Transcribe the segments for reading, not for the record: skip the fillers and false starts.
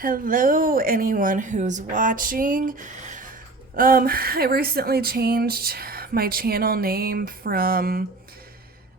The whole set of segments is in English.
Hello, anyone who's watching. I recently changed my channel name from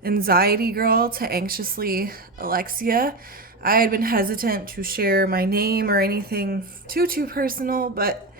Anxiety Girl to Anxiously Alexia. I had been hesitant to share my name or anything too personal, but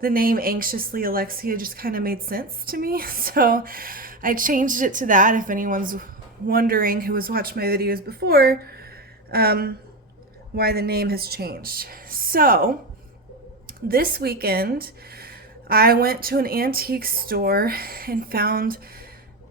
the name Anxiously Alexia just kind of made sense to me. So I changed it to that. If anyone's wondering who has watched my videos before, why the name has changed. So this weekend I went to an antique store and found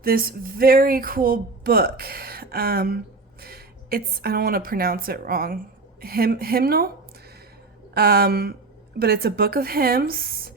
this very cool book. I don't want to pronounce it wrong. Hymnal. But it's a book of hymns,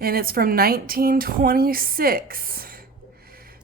and it's from 1926.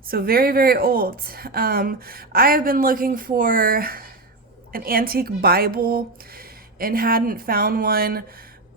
So very, very old. I have been looking for an antique Bible and hadn't found one,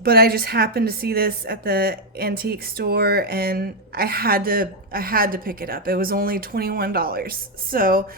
but I just happened to see this at the antique store and I had to pick it up. It was only $21, so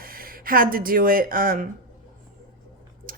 had to do it.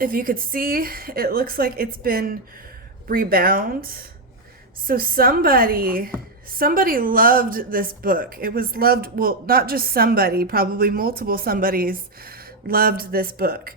If you could see, it looks like it's been rebound. So somebody loved this book. It was loved, well, not just somebody, probably multiple somebodies loved this book.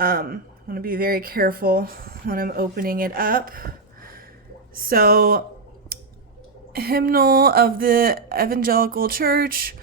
I'm going to be very careful when I'm opening it up. So, Hymnal of the Evangelical Church,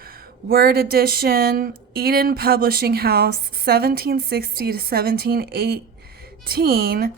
Word Edition, Eden Publishing House, 1760 to 1718.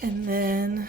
And then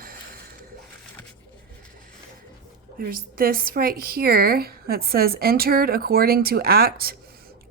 there's this right here that says, entered according to Act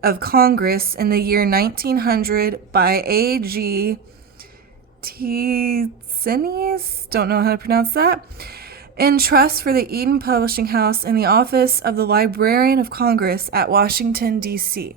of Congress in the year 1900 by A.G. Tsenies, don't know how to pronounce that, in trust for the Eden Publishing House in the office of the Librarian of Congress at Washington, D.C.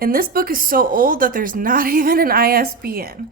And this book is so old that there's not even an ISBN.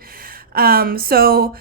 So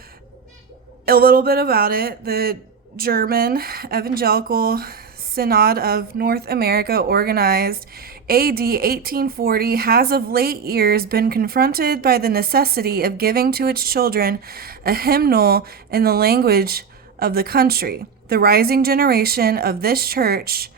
a little bit about it. The German Evangelical Synod of North America, organized AD 1840, has of late years been confronted by the necessity of giving to its children a hymnal in the language of the country. The rising generation of this church,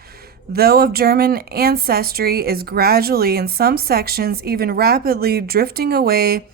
though of German ancestry, is gradually, in some sections, even rapidly drifting away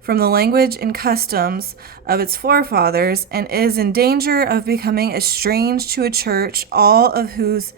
from the language and customs of its forefathers, and is in danger of becoming estranged to a church, all of whose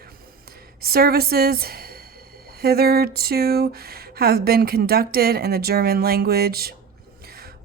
services hitherto have been conducted in the German language.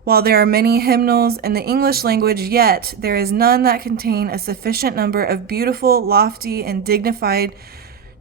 While there are many hymnals in the English language, yet there is none that contain a sufficient number of beautiful, lofty, and dignified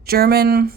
German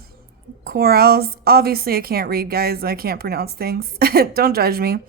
chorales. Obviously, I can't read, guys. I can't pronounce things. Don't judge me.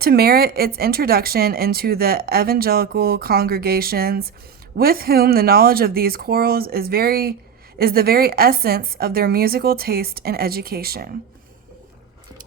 To merit its introduction into the evangelical congregations, with whom the knowledge of these chorales is the very essence of their musical taste and education.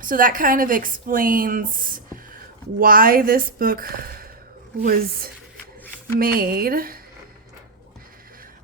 So that kind of explains why this book was made.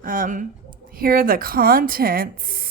Here are the contents.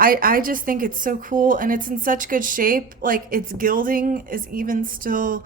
I just think it's so cool, and it's in such good shape. Like, its gilding is even still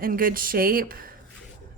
in good shape.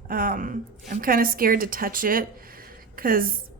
I'm kind of scared to touch it because,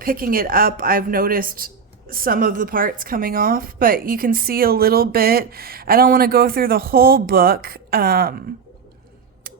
picking it up, I've noticed some of the parts coming off, but you can see a little bit. I don't want to go through the whole book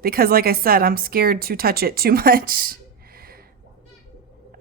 because, like I said, I'm scared to touch it too much.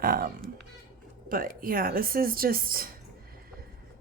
But yeah, this is just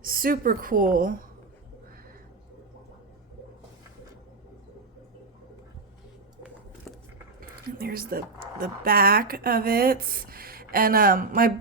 super cool. And there's the back of it. And my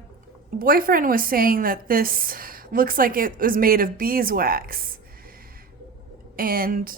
boyfriend was saying that this looks like it was made of beeswax. And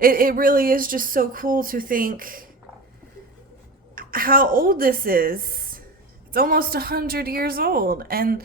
it really is just so cool to think how old this is. It's almost 100 years old. And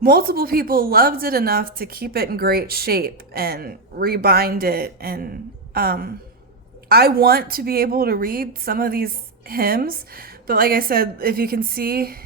multiple people loved it enough to keep it in great shape and rebind it. And I want to be able to read some of these hymns, but like I said, if you can see,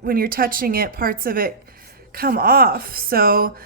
when you're touching it, parts of it come off. So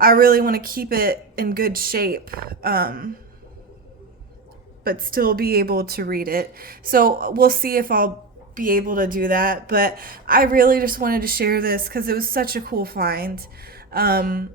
I really want to keep it in good shape, but still be able to read it. So we'll see if I'll be able to do that. But I really just wanted to share this because it was such a cool find. I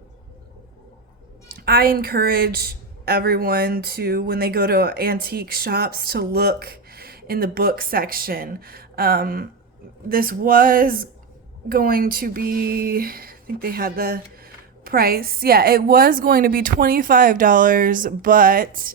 encourage everyone to, when they go to antique shops, to look in the book section. This was going to be, I think they had the price. Yeah, it was going to be $25, but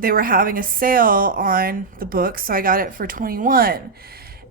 they were having a sale on the book, so I got it for $21.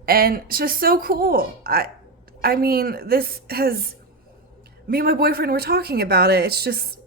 And it's just so cool. I mean, this has, me and my boyfriend were talking about it. It's just,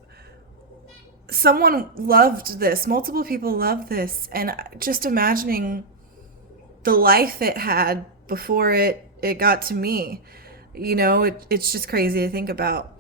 someone loved this. Multiple people loved this. And just imagining the life it had before it got to me. You know, it's just crazy to think about.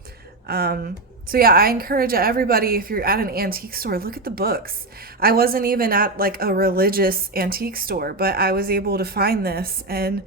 So yeah, I encourage everybody, if you're at an antique store, look at the books. I wasn't even at like a religious antique store, but I was able to find this, and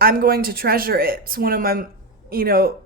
I'm going to treasure it. It's one of my, the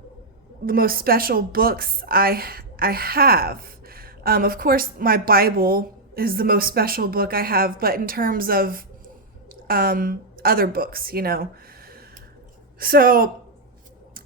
most special books I have. Of course, my Bible is the most special book I have, but in terms of other books, So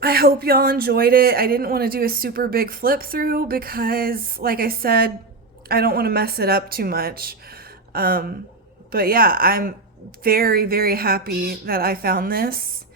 I hope y'all enjoyed it. I didn't want to do a super big flip through because, like I said, I don't want to mess it up too much. But yeah, I'm very, very happy that I found this.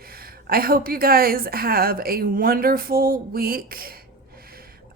I hope you guys have a wonderful week.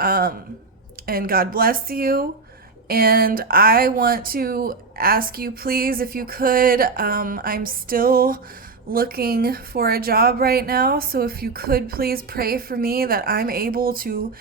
And God bless you. And I want to ask you, please, if you could, I'm still looking for a job right now, so if you could please pray for me that I'm able to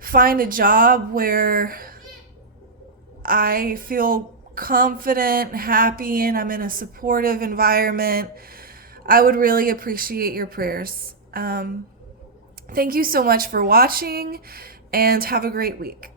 find a job where I feel confident, happy, and I'm in a supportive environment. I would really appreciate your prayers. Thank you so much for watching, and have a great week.